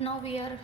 Now we are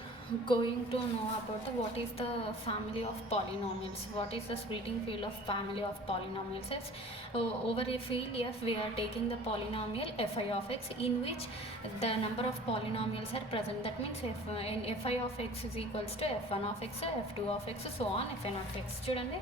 going to know about what is the family of polynomials, what is the splitting field of family of polynomials. Over a field f we are taking the polynomial fi of x in which the number of polynomials are present. That means if in fi of x is equals to f1 of x, f2 of x, so on fn of x. చూడండి,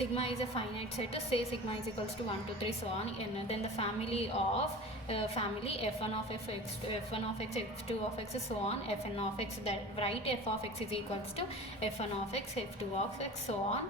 sigma is a finite set, say sigma is equals to 1 2 3 so on, and then the family of family f1 of f, f1 of x, f2 of x, so on fn of x. That write f of x is equals to f1 of x, f2 of x, so on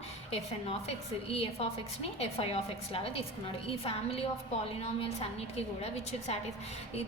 fn of x. ఈ f of x ని fi of x లాగా తీసుకున్నాడు. ఈ family of polynomials అన్నిటికీ కూడా which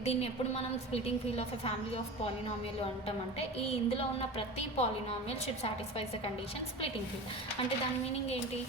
దీన్ని ఎప్పుడు మనం splitting field of a family of polynomial అంటామంటే ఈ ఇందులో ఉన్న ప్రతి polynomial should satisfies the condition splitting field. అంటే దాని మీనింగ్ ఏంటి?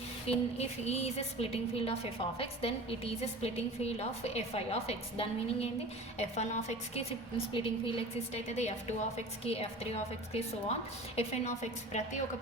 If E is a splitting field of F of X then it is a splitting field of fi of X. దాని meaning ఏంటి? f1 ఆఫ్ ఎక్స్కి splitting field exist అవుతుంది, f2 of ఎక్స్కి, f3 of ఎక్స్కి, so on fn of X. ప్రతి ఒక్క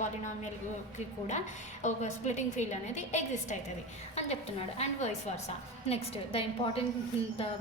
పాలినామియల్కి కూడా ఒక స్ప్లిటింగ్ ఫీల్డ్ అనేది ఎగ్జిస్ట్ అవుతుంది అని చెప్తున్నాడు, and vice versa. Next the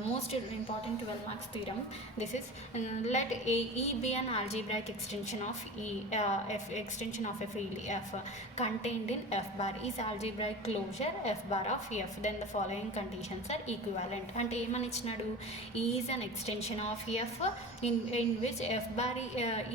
most important 12 marks theorem. This is let E be an algebraic extension of extension of a field f contained in f bar is algebraic closure f bar of f, then the following conditions are equivalent. అంటే ఏమని ఇచ్చినాడు? E is an extension of f in which f bar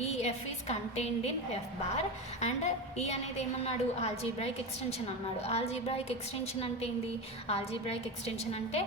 ఈ f is contained in f bar, and E అనేది ఏమన్నాడు? Algebraic extension అన్నాడు. Algebraic extension అంటే ఏంటి? Algebraic extension అంటే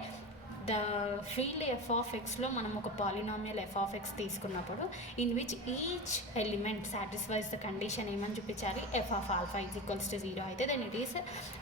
ద ఫీల్డ్ ఎఫ్ ఆఫ్ ఎక్స్లో మనం ఒక పాలినామియల్ ఎఫ్ ఆఫ్ ఎక్స్ తీసుకున్నప్పుడు in which each element satisfies the condition ఏమని చూపించాలి? F of alpha is equals to 0 అయితే then it is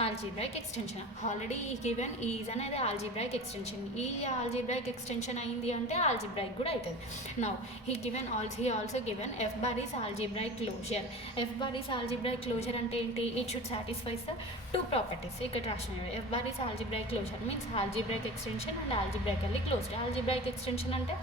algebraic extension. Already E given is అనేది algebraic extension. E algebraic extension అయింది అంటే algebraic కూడా అవుతుంది. Now he also given F bar is algebraic closure. F bar is algebraic closure అంటే ఏంటి? It should satisfies the two properties. ఇక్కడ రాసిన F bar is algebraic closure means algebraic extension and algebraically closed. Algebraic extension అంటే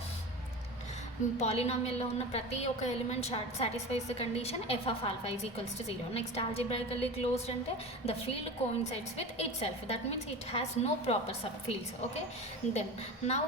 పాలినామియల్లో ఉన్న ప్రతి ఒక్క element satisfies the condition F of alpha is equals to 0. Next algebraically closed అంటే the field coincides with itself, that means it has no proper subfields. Okay, then now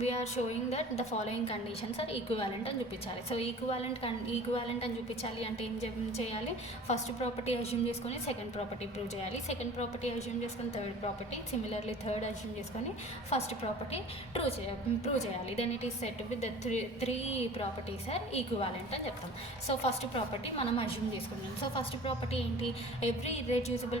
we are showing that the following conditions are equivalent అని చూపించాలి. So equivalent అని చూపించాలి అంటే ఏం చేయాలి? First property assume చేసుకొని second property prove చేయాలి, second property assume చేసుకొని third property, similarly third assume చేసుకొని ఫస్ట్ ప్రాపర్టీ ప్రూవ్ చేయాలి. Then it is set with the three properties are equivalent అని చెప్తాం. సో ఫస్ట్ ప్రాపర్టీ మనం అజ్యూమ్ చేసుకుంటాం. So first property ఏంటి? Every irreducible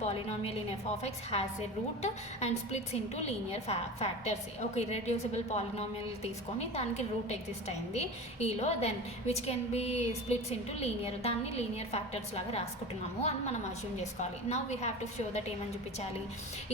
polynomial in F of X has a root and splits into linear factors. ఒక irreducible polynomial తీసుకొని దానికి root exist అయింది ఈలో, then which can be splits into linear, దాన్ని linear factors లాగా రాసుకుంటున్నాము అని మనం అజ్యూమ్ చేసుకోవాలి. Now we have to show that ఏమని చూపించాలి?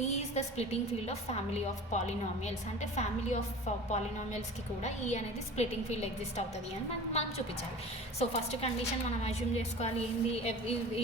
E is the splitting field of family of polynomials. అంటే ఫ్యామిలీ ఆఫ్ పాలినామియల్స్కి కూడా ఈ అనేది స్ప్లిటింగ్ ఫీల్డ్ ఎగ్జిస్ట్ అవుతుంది అని మనం చూపించాలి. సో ఫస్ట్ కండిషన్ మనం అజ్యూమ్ చేసుకోవాలి ఏంది?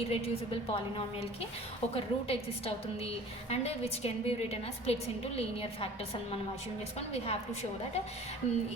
ఇర్రెడ్యూసిబుల్ పాలినామియల్కి ఒక రూట్ ఎగ్జిస్ట్ అవుతుంది and which can be written as splits into linear factors అని మనం అజ్యూమ్ చేసుకొని we have to show that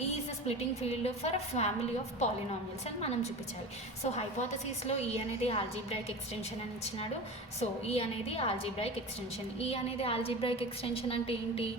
is the splitting field for family of polynomials అని మనం చూపించాలి. సో హైపోథసిస్లో ఈ అనేది ఆల్జీబ్రాయిక్ ఎక్స్టెన్షన్ అని ఇచ్చినాడు. సో ఈ అనేది ఆల్జీబ్రాయిక్ ఎక్స్టెన్షన్. ఈ అనేది ఆల్జీబ్రాయిక్ ఎక్స్టెన్షన్ అంటే ఏంటి?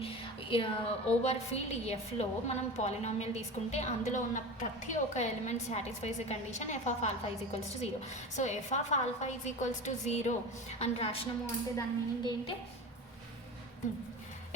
ఓవర్ ఫీల్డ్ ఎఫ్లో మనం పాలినామియల్ తీసుకుంటే అందులో ఉన్న ప్రతి ఒక్క element satisfies condition F of alpha is equals to 0. So F of alpha is equals to 0 అని రాసినాము అంటే దాని మీనింగ్ ఏంటి?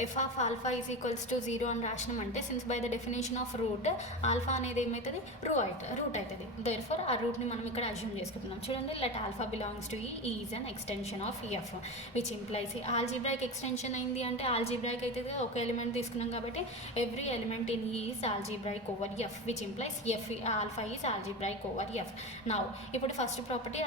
F of alpha is equals to 0 అని రాసినామంటే since by the definition of root alpha అనేది ఏమవుతుంది? రూట్ అవుతుంది. దేర్ ఫోర్ ఆ రూట్ని మనం ఇక్కడ అజ్యూమ్ చేసుకుంటున్నాం. చూడండి, let alpha belongs to is an extension of F which implies algebraic extension అయింది అంటే ఆల్జీబ్రాయిక్ అవుతుంది. ఒక ఎలిమెంట్ తీసుకున్నాం కాబట్టి every element in is algebraic over F which implies F alpha is algebraic over F. Now ఇప్పుడు first property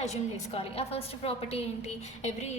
assume చేసుకోవాలి. ఆ first property ఏంటి? Every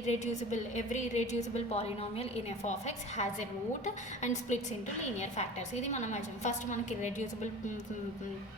irreducible polynomial in F of X has a root and splits into linear factors. ఇది మనం assume. First మనకి irreducible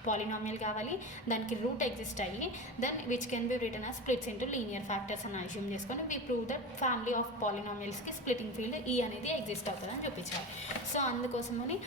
polynomial కావాలి, దానికి root exist అయ్యి then which can be written as splits into linear factors అని assume చేసుకొని we prove that family of పాలినామియల్స్కి splitting field E అనేది ఎగ్జిస్ట్ అవుతుంది అని చూపించాలి. సో అందుకోసమని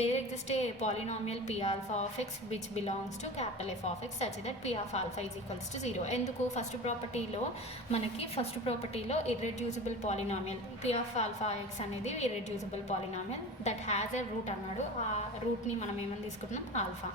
there exist a polynomial P alpha of X which belongs to capital F of X such that P of alpha is equals to 0. ఎందుకు? First ప్రాపర్టీలో irreducible polynomial P of alpha X అనేది irreducible polynomial that has a root అన్నాడు. ఆ రూట్ని మనం ఏమని తీసుకుంటున్నాం alpha.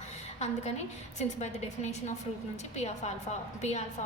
అందుకని since by the definition of root నుంచి P alpha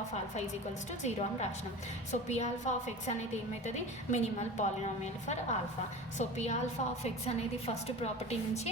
of alpha is equals to 0 అని రాసినాం. So P alpha of X అనేది ఏమవుతుంది, minimal polynomial for alpha. So P alpha of X అనేది ఫస్ట్ ప్రాపర్టీ నుంచి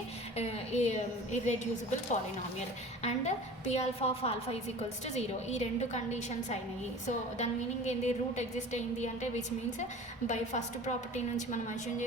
irreducible polynomial and P alpha of alpha is equals to 0. ఈ రెండు conditions అయినాయి. So దాని మీనింగ్ ఏంటి, రూట్ ఎగ్జిస్ట్ అయింది అంటే which means by first property నుంచి మనం అస్యూమ్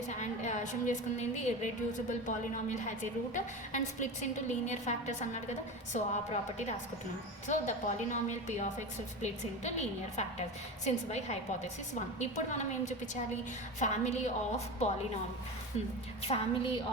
చేసుకుంది ఏంటి, irreducible polynomial has a root and splits into linear factors అన్నాడు కదా. సో ఆ ప్రాపర్టీ రాసుకుంటున్నాం. So the polynomial P of X splits into linear factors since by hypothesis 1. ఇప్పుడు మనం ఏం చూపించాలి, family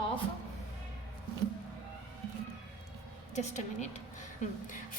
of just a minute.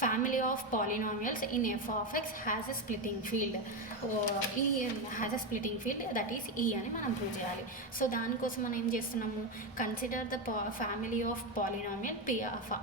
Family of polynomials in f of x has a splitting field. E has a splitting field, that is E అని మనం prove చేయాలి. So దానికోసం మనం ఏం చేస్తున్నాము, consider the family of polynomial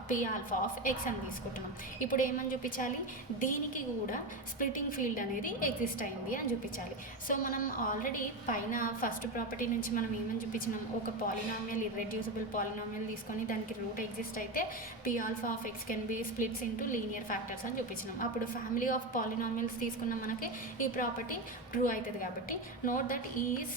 P alpha of X అని తీసుకుంటున్నాం. ఇప్పుడు ఏమని చూపించాలి, దీనికి కూడా స్ప్లిటింగ్ ఫీల్డ్ అనేది ఎగ్జిస్ట్ అయింది అని చూపించాలి. సో మనం ఆల్రెడీ పైన ఫస్ట్ ప్రాపర్టీ నుంచి మనం ఏమని చూపించినాం, ఒక పాలినామియల్ ఇర్రెడ్యూసిబుల్ పాలినామియల్ తీసుకొని దానికి రూట్ ఎగ్జిస్ట్ అయితే P alpha of X can be splits into linear factors అని చూపించినాం. అప్పుడు ఫ్యామిలీ ఆఫ్ పాలినామియల్స్ తీసుకున్న మనకి ఈ ప్రాపర్టీ ట్రూ అవుతుంది. కాబట్టి నోట్ దట్ ఈ is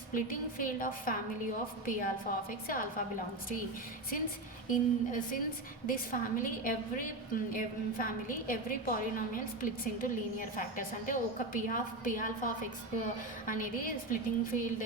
splitting field of family of P alpha of X, alpha belongs to ఈ. Since this family every polynomial splits into linear factors, అంటే ఒక p alpha of x అనేది splitting field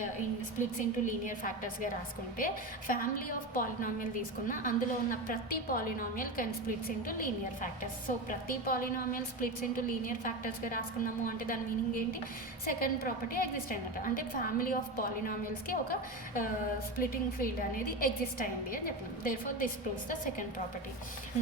splits into linear ఫ్యాక్టర్స్గా రాసుకుంటే family of polynomial తీసుకున్న అందులో ఉన్న ప్రతి polynomial can splits into linear factors. So ప్రతి పాలినామియల్ స్ప్లిట్స్ ఇంటూ లీనియర్ ఫ్యాక్టర్స్గా రాసుకున్నాము అంటే దాని మీనింగ్ ఏంటి, సెకండ్ ప్రాపర్టీ ఎగ్జిస్ట్ అయిందట. అంటే ఫ్యామిలీ ఆఫ్ పాలినామియల్స్కి ఒక స్ప్లిటింగ్ ఫీల్డ్ అనేది ఎగ్జిస్ట్ అయింది అని చెప్పినాం. therefore this proves the second property.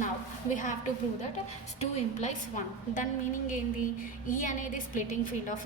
Now we have to prove that 2 implies 1. Then meaning ఏంది, E అనేది splitting field of,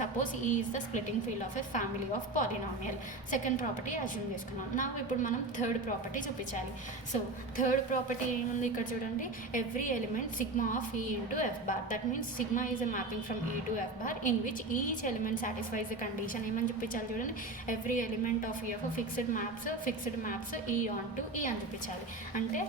suppose E is the splitting field of a family of polynomial. Second property assume చేసుకున్నాం. Now ఇప్పుడు మనం third property చూపించాలి. So third property ఏముంది ఇక్కడ చూడండి, every element sigma of E into F bar. That means sigma is a mapping from E to F bar in which each element satisfies the condition. ఏమని చూపించాలి చూడండి, every element of F fixed maps E onto E అని చూపించాలి. అంటే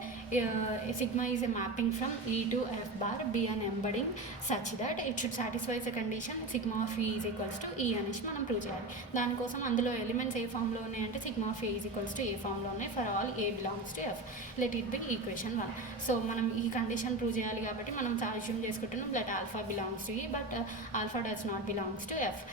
sigma is a mapping from E to F bar be an embedding such that it should satisfies the condition sigma of E is equals to E అనేసి మనం prove చేయాలి. దానికోసం అందులో elements ఏ ఫామ్లో ఉన్నాయంటే sigma of a is equals to a ఫామ్లో ఉన్నాయి for all a belongs to F. Let it be equation 1. So మనం ఈ కండిషన్ ప్రూవ్ చేయాలి కాబట్టి మనం అస్యూమ్ చేసుకుంటున్నాం let alpha belongs to E but alpha does not belongs to F.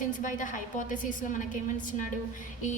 Since by the హైపోథెసిస్లో మనకేమని ఇచ్చినాడు, ఈ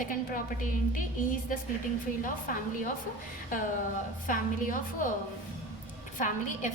సెకండ్ ప్రాపర్టీ ఏంటి, is the splitting field of family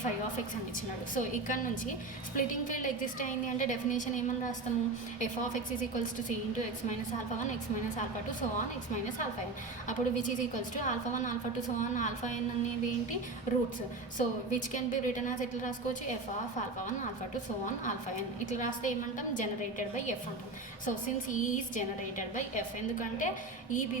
fi of x అని ఇచ్చినాడు. సో ఇక్కడ నుంచి స్ప్లిటింగ్ ఫీల్డ్ ఎగ్జిస్ట్ అయింది అంటే డెఫినేషన్ ఏమని రాస్తాము, F of X is equals to C into X minus alpha 1 X minus alpha 2 so on X minus alpha N. అప్పుడు which is equals to alpha 1 alpha 2 so on alpha N అనేవి ఏంటి, roots. So which can be written as ఎట్లా రాసుకోవచ్చు, F of alpha 1 alpha 2 so on alpha N. ఇట్లా రాస్తే ఏమంటాం, generated by F అంటాం. So since ఈ ఈజ్ జనరేటెడ్ బై ఎఫ్, ఎందుకంటే E be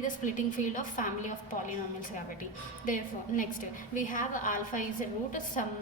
the splitting field of family of polynomials కాబట్టి. Therefore next we have alpha is a root some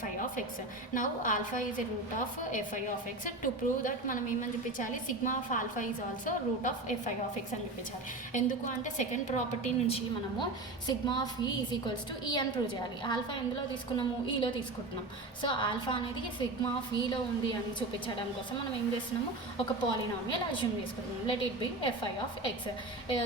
fi of x. Now alpha is a root of fi of x. To prove that మనం ఏమని చూపించాలి, sigma of alpha is also root of fi of x అని చూపించాలి. ఎందుకు అంటే second property నుంచి మనము sigma of E is equals to E అని ప్రూవ్ చేయాలి. ఆల్ఫా ఎందులో తీసుకున్నాము, ఈలో తీసుకుంటున్నాం. సో ఆల్ఫా అనేది సిగ్మా ఆఫ్ ఈలో ఉంది అని చూపించడం కోసం మనం ఏం చేస్తున్నాము, ఒక పాలినామియల్ అస్యూమ్ చేసుకుంటున్నాం. Let it be fi of x.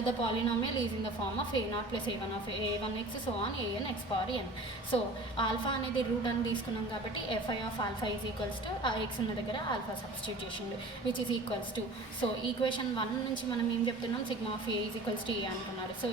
The polynomial is in the form of a0 plus a1 of a1x so on an x power n. So alpha అనేది రూట్ అని తీసుకున్నాం కాబట్టి fi of alpha is equals to ఆ X ఉన్న దగ్గర alpha substitute చేసిండు which is equals to. So equation 1 నుంచి మనం ఏం చెప్తున్నాం, sigma of a is equals to a అనుకున్నారు. సో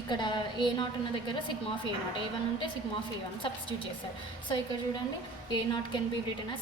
ఇక్కడ ఏ0 ఉన్న దగ్గర సిగ్మా ఆఫ్ ఏ0, ఏ1 ఉంటే సిగ్మా ఆఫ్ ఏ1 సబ్స్టిట్యూట్ చేస్తారు. సో ఇక్కడ చూడండి ఏ0 కెన్ బి రిటర్న్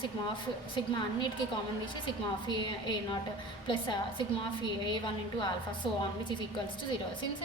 సిగ్మా అన్నిటికీ కామన్ తీసి సిగ్మా ఆఫ్ ఏ0 plus sigma of a one into alpha so on which is equals to 0. Since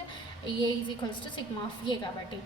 a is equals to sigma of a కాబట్టి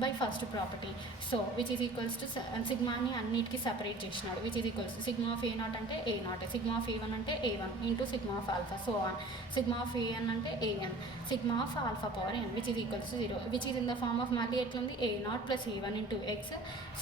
by first property. So which is equals to సిగ్మాని అన్నిటికీ separate చేసినాడు which is equals to sigma of ఏ0 అంటే ఏ0, sigma of a one అంటే ఏ1 into sigma of alpha so on sigma of a n అంటే a n sigma of alpha power N which is equals to 0 which is in the form of మళ్ళీ ఎట్లుంది, ఏ0 plus a one into X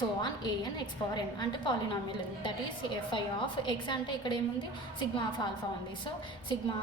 so on a n X power N. n అంటే polynomial that is fi of x అంటే ఇక్కడ ఏముంది sigma of alpha ఉంది. So sigma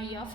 i of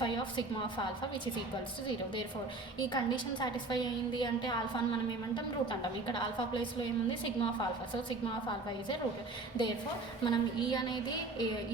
fi of sigma of alpha which is equals to 0. There four ఈ condition satisfy అయింది అంటే ఆల్ఫాని మనం ఏమంటాం రూట్ అంటాం. ఇక్కడ ఆల్ఫా ప్లేస్లో ఏముంది sigma of alpha. So sigma of alpha is a root. Therefore మనం అనేది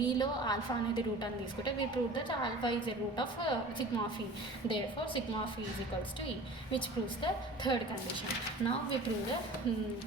ఈలో ఆల్ఫా అనేది రూట్ అని తీసుకుంటే we prove that alpha is a root of sigma of e. Therefore sigma of e is equals to e, which proves the third condition. Now we prove the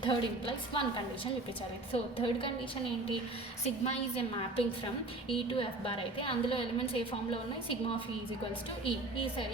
third implies one condition చూపించాలి. So third condition ఏంటి, sigma is a mapping from E to F bar అయితే అందులో elements ఏ ఫామ్లో ఉన్నాయి sigma of E is equals to E.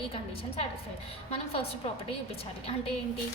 E condition satisfy. మనం first property చూపించాలి. అంటే ఏంటి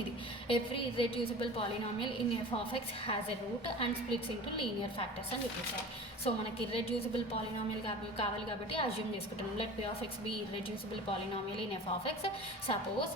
ఇది every irreducible polynomial in F of X has a root and splits into linear factors అని చెప్పేసారు. సో మనకి ఇర్రెడ్యూసిబుల్ పాలినామియల్ కావాలి కాబట్టి అజ్యూమ్ చేసుకుంటున్నాం. Let P of X be irreducible polynomial in F of X. Suppose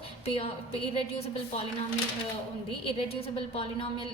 irreducible polynomial ఉంది. Irreducible polynomial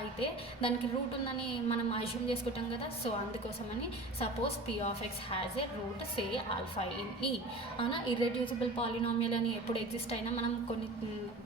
అయితే దానికి route ఉందని మనం అజ్యూమ్ చేసుకుంటాం కదా. సో అందుకోసమని suppose P of X has a root say alpha in E. అవునా, ఇర్రెడ్యూసిబుల్ పాలినామియల్ అని ఎప్పుడు ఎగ్జిస్ట్ అయినా మనం కొన్ని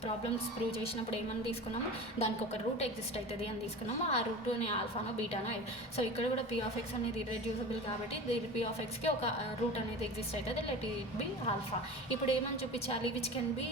ప్రాబ్లమ్స్ ప్రూవ్ చేసినప్పుడు ఏమని తీసుకున్నాము, దానికి ఒక రూట్ ఎగ్జిస్ట్ అవుతుంది అని తీసుకున్నాము. ఆ రూట్ అని ఆల్ఫానో బీటానో. సో ఇక్కడ కూడా పి ఆఫ్ ఎక్స్ అనేది ఇర్రెడ్యూసిబుల్ కాబట్టి పి ఆఫ్ ఎక్స్కి ఒక రూట్ అనేది ఎగ్జిస్ట్ అవుతుంది. Let it be alpha. ఇప్పుడు ఏమని చూపించాలి, which can be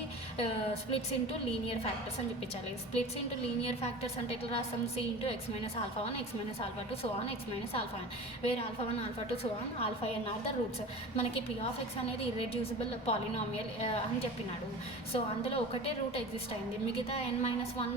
splits into linear factors అని చూపించాలి. స్ప్లిట్స్ ఇంటూ లీనియర్ ఫ్యాక్టర్స్ అంటే ఎట్లా రాస్తాం, C into X minus alpha 1 X minus alpha 2 so on X minus alpha n, where alpha 1 alpha 2 so on alpha n are the roots. మనకి P of X అనేది irreducible polynomial అని చెప్పినాడు. So అందులో ఒకటే route exist అయింది, మిగతా n-1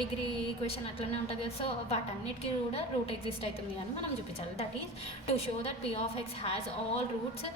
degree equation అట్లనే ఉంటుంది కదా. సో వాటన్నిటికీ కూడా రూట్ ఎగ్జిస్ట్ అవుతుంది అని మనం చూపించాలి. That is to show that P of X has all roots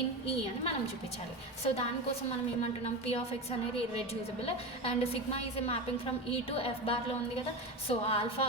in ఈ అని మనం చూపించాలి. సో దానికోసం మనం ఏమంటున్నాం, పి ఆఫ్ ఎక్స్ అనేది irreducible and sigma is a mapping from E to F బార్లో ఉంది కదా. సో ఆల్ఫా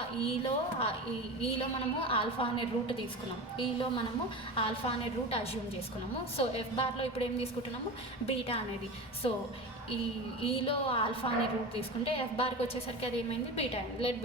ఈలో మనము ఆల్ఫా అనే రూట్ తీసుకున్నాం, ఈలో మనము ఆల్ఫా అనే రూట్ అజ్యూమ్ చేసుకున్నాము. సో ఎఫ్ బార్లో ఇప్పుడు ఏం తీసుకుంటున్నాము, బీటా అనేది. సో ఈలో ఆల్ఫా అనే రూట్ తీసుకుంటే ఎఫ్ బార్కి వచ్చేసరికి అది ఏమైంది బీటా అయింది. Let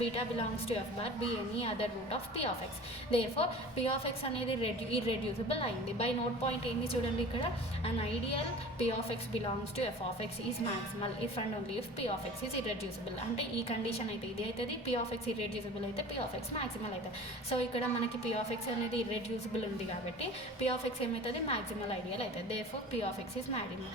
beta belongs to F bar be any other root of P of X. Therefore P of X అనేది ఇర్రెడ్యూసిబుల్ అయింది. బై నోట్ పాయింట్ ఏంది చూడండి ఇక్కడ, an ideal P of X belongs to F of X is maximal if and only if P of X is irreducible. అంటే ఈ condition అయితే ఇది అవుతుంది, పి ఆఫ్ ఎక్స్ ఇర్రెడ్యూసిబుల్ అయితే పి ఆఫ్ ఎక్స్ మ్యాక్సిమల్ అవుతుంది. సో ఇక్కడ మనకి P of X అనేది ఇర్రెడ్యూసిబుల్ ఉంది కాబట్టి పి ఆఫ్ ఎక్స్ ఏమవుతుంది మ్యాక్సిమల్ ఐడియల్ అవుతుంది. Therefore P of X is maximal.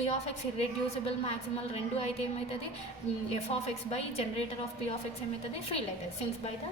P of X irreducible maximal రెండు అయితే ఏమవుతుంది, F of X by generator of P of X ఏమవుతుంది ఫీల్డ్ అవుతుంది. Since by the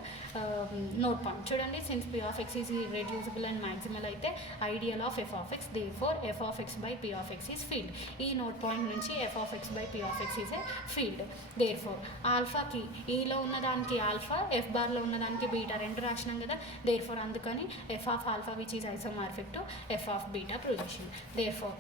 note point చూడండి, since P of X is irreducible and maximal అయితే ideal of F of X. Therefore F of X by P of X is field. ఈ note point నుంచి F of X by P of X is a field. Therefore ఆల్ఫాకి ఈలో ఉన్నదానికి alpha, F బార్లో ఉన్నదానికి beta రెండు రాసినాం కదా. Therefore అందుకని F of alpha which is isomorphic to F of beta prove చేసింది. దేర్ఫోర్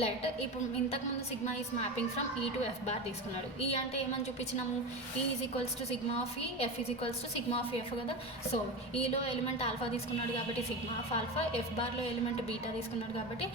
లెట్ ఇప్పుడు ఇంతకుముందు sigma is mapping from E to F bar తీసుకున్నాడు. ఈ అంటే ఏమని చూపించినాము, E is equals to sigma of E, F is equals to sigma of F కదా. So ఈలో element alpha తీసుకున్నాడు కాబట్టి సిగ్మా ఆఫ్ ఆల్ఫా, ఎఫ్ బార్లో ఎలిమెంట్ బీటా తీసుకున్నాడు కాబట్టి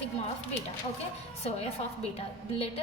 sigma of beta. Okay, so F of beta. Let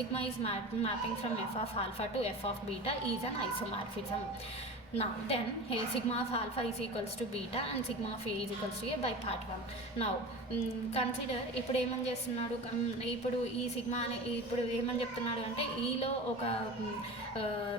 sigma is mapping from F of alpha to F of beta is an isomorphism. Now then sigma of alpha is equals to beta and sigma of a is equals to a by part 1. Now consider ఇప్పుడు ఏమని చేస్తున్నాడు, ఇప్పుడు ఈ sigma అనే ఇప్పుడు ఏమని చెప్తున్నాడు అంటే ఈలో ఒక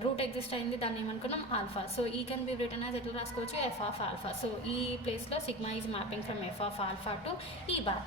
రూట్ ఎగ్జిస్ట్ అయింది, దాన్ని ఏమనుకున్నాం ఆల్ఫా. సో ఈ కెన్ బి రిటర్న్ యాజ్ ఎట్లా రాసుకోవచ్చు ఎఫ్ ఆఫ్ ఆల్ఫా. సో ఈ ప్లేస్లో sigma is mapping from F of alpha to ఈ బార్.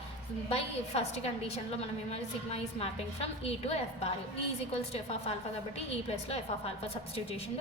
బై ఫస్ట్ కండిషన్లో మనం ఏమైనా sigma is mapping from E to F bar. ఈ is equals to F of alpha కాబట్టి ఈ ప్లేస్లో F of alpha substitution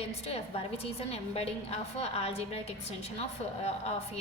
tends to F bar which is an embedding of algebraic extension of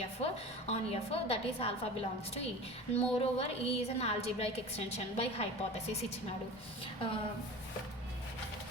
f on f, that is alpha belongs to e. Moreover e is an algebraic extension by hypothesis ఇచ్చినాడు.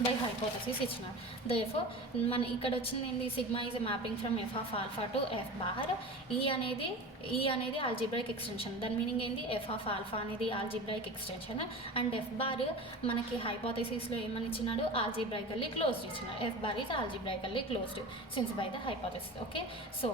By hypothesis ఇచ్చిన. Therefore మన ఇక్కడ వచ్చింది ఏంటి, sigma is mapping from F of alpha to F bar. ఈ అనేది algebraic extension. దాని meaning ఏంటి, ఎఫ్ ఆఫ్ ఆల్ఫా అనేది algebraic extension and F bar మనకి హైపోథసిస్లో ఏమని ఇచ్చినాడు, ఆల్జిబ్రాయికల్లీ క్లోజ్డ్ ఇచ్చినాడు. F bar is algebraically closed since by the hypothesis. Okay, so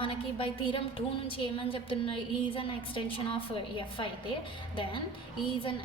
మనకి బై థీరం 2 నుంచి ఏమని చెప్తున్నారు, is an extension of F అయితే then is an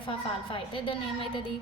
F of alpha అయితే దెన్ ఏమవుతుంది,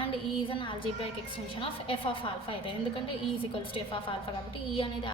అండ్ ఈ is an algebraic extension of F of alpha అయితే, ఎందుకంటే ఈ is equals to F of alpha కాబట్టి ఈ అనేది